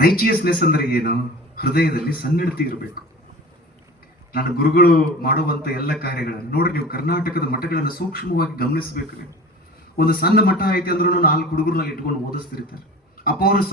Righteousness ಅಂದ್ರೆ ಏನು? ಹೃದಯದಲ್ಲಿ ಸನ್ನಡತೆ ಇರಬೇಕು. ನಾನು ಗುರುಗಳು ಮಾಡುವಂತ ಎಲ್ಲ ಕಾರ್ಯಗಳನ್ನು ನೋಡ್ರಿ, ನೀವು ಕರ್ನಾಟಕದ ಮಠಗಳನ್ನು ಸೂಕ್ಷ್ಮವಾಗಿ ಗಮನಿಸಬೇಕ್ರಿ. ಒಂದು ಸಣ್ಣ ಮಠ ಐತಿ ಅಂದ್ರೂ 4 ಹುಡುಗರಲ್ಲಿ ಇಟ್ಕೊಂಡು ಓದಿಸ್ತಿರ್ತಾರೆ. ಅಪ್ಪ ಅವರು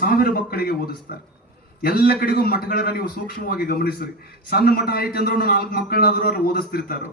ಸಾವಿರ ಮಕ್ಕಳಿಗೆ ಓದಿಸ್ತಾರೆ. ಎಲ್ಲ ಕಡೆಗೂ ಮಠಗಳನ್ನ ನೀವು ಸೂಕ್ಷ್ಮವಾಗಿ ಗಮನಿಸ್ರಿ. ಸಣ್ಣ ಮಠ ಐತಿ ಅಂದ್ರೂ 4 ಮಕ್ಕಳಾದ್ರೂ ಅವ್ರು ಓದಿಸ್ತಿರ್ತಾರ.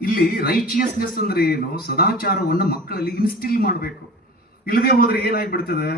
ಇಲ್ಲಿ ರೈಚಿಯಸ್ನೆಸ್ ಅಂದ್ರೆ ಏನು? ಸದಾಚಾರವನ್ನ ಮಕ್ಕಳಲ್ಲಿ ಇನ್ಸ್ಟಿಲ್ ಮಾಡಬೇಕು. ಇಲ್ಲದೆ ಹೋದ್ರೆ ಏನಾಗ್ಬಿಡ್ತದೆ,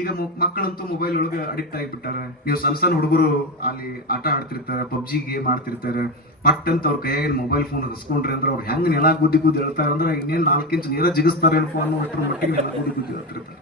ಈಗ ಮಕ್ಕಳಂತೂ ಮೊಬೈಲ್ ಒಳಗೆ ಅಡಿಕ್ಟ್ ಆಗಿಬಿಟ್ಟಾರೆ. ನೀವು ಸಣ್ಣ ಹುಡುಗರು ಅಲ್ಲಿ ಆಟ ಆಡ್ತಿರ್ತಾರೆ, ಪಬ್ಜಿ ಗೇಮ್ ಆಡ್ತಿರ್ತಾರೆ. ಪಟ್ ಅಂತ ಅವ್ರ ಕೈಯಾಗ ಮೊಬೈಲ್ ಫೋನ್ ಹಸ್ಕೊಂಡ್ರಿ ಅಂದ್ರೆ ಅವ್ರು ಹೆಂಗ್ ನೆಲ ಗುದ್ದಿ ಹೇಳ್ತಾರೆ ಅಂದ್ರೆ ಇನ್ನೇನು 4 ಇಂಚ್ ನೇರ ಜಿಗಿಸ್ತಾರೆ ಅನ್ನೋ ಅಷ್ಟರ ಮಟ್ಟಿಗೆ ನೆಲ ಗುದ್ದಿ ಹೇಳ್ತಿರ್ತಾರೆ.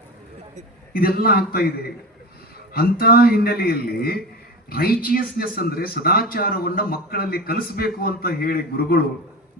ಇದೆಲ್ಲ ಆಗ್ತಾ ಇದೆ. ಅಂತ ಹಿನ್ನೆಲೆಯಲ್ಲಿ ರೈಚಿಯಸ್ನೆಸ್ ಅಂದ್ರೆ ಸದಾಚಾರವನ್ನ ಮಕ್ಕಳಲ್ಲಿ ಕಲಿಸಬೇಕು ಅಂತ ಹೇಳಿ ಗುರುಗಳು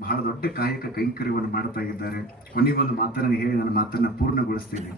ಬಹಳ ದೊಡ್ಡ ಕಾಯಕ ಕೈಂಕರ್ಯವನ್ನು ಮಾಡ್ತಾ ಇದ್ದಾರೆ. ಕೊನೆಗೊಂದು ಮಾತನ್ನು ಹೇಳಿ ನನ್ನ ಮಾತನ್ನ ಪೂರ್ಣಗೊಳಿಸ್ತೇನೆ.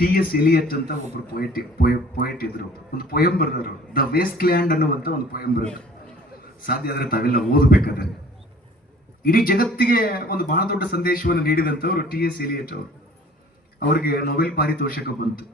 T.S. ಎಲಿಯಟ್ ಅಂತ ಒಬ್ರು ಪೊಯೆಟ್ ಇದ್ರು. ಒಂದು ಪೊಯಂ ಬರೆದರು, ದ ವೇಸ್ಟ್ ಲ್ಯಾಂಡ್ ಅನ್ನುವಂತ ಒಂದು ಪೊಯಂ ಬರೆದರು. ಸಾಧ್ಯ ಆದ್ರೆ ತಾವೆಲ್ಲ ಓದಬೇಕಾದ್ರೆ. ಇಡೀ ಜಗತ್ತಿಗೆ ಒಂದು ಬಹಳ ದೊಡ್ಡ ಸಂದೇಶವನ್ನು ನೀಡಿದಂತವ್ರು T.S. ಎಲಿಯಟ್ ಅವರು. ಅವರಿಗೆ ನೊಬೆಲ್ ಪಾರಿತೋಷಕ ಬಂತು.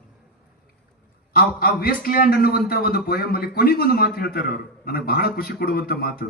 ಆ ವೇಸ್ಟ್ ಲ್ಯಾಂಡ್ ಅನ್ನುವಂತ ಒಂದು ಪೊಯಂ ಅಲ್ಲಿ ಕೊನೆಗೊಂದು ಮಾತು ಹೇಳ್ತಾರೆ ಅವರು, ನನಗೆ ಬಹಳ ಖುಷಿ ಕೊಡುವಂತ ಮಾತು.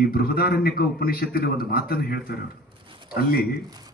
ಈ ಬೃಹದಾರಣ್ಯಕ ಉಪನಿಷತ್ತಿನ ಒಂದು ಮಾತನ್ನು ಹೇಳ್ತಾರೆ ಅವರು. ಅಲ್ಲಿ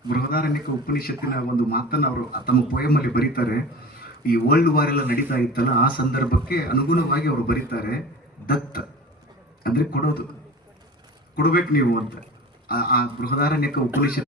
ಬೃಹದಾರಣ್ಯಕ ಉಪನಿಷತ್ತಿನ ಒಂದು ಮಾತನ್ನ ಅವರು ತಮ್ಮ ಪೊಯಂ ಅಲ್ಲಿ ಬರೀತಾರೆ. ಈ ವರ್ಲ್ಡ್ ವಾರ್ ಎಲ್ಲ ನಡೀತಾ ಇತ್ತಲ್ಲ, ಆ ಸಂದರ್ಭಕ್ಕೆ ಅನುಗುಣವಾಗಿ ಅವರು ಬರೀತಾರೆ, ದತ್ತ ಅಂದ್ರೆ ಕೊಡೋದು, ಕೊಡ್ಬೇಕು ನೀವು ಅಂತ. ಆ ಬೃಹದಾರಣ್ಯಕ ಉಪನಿಷತ್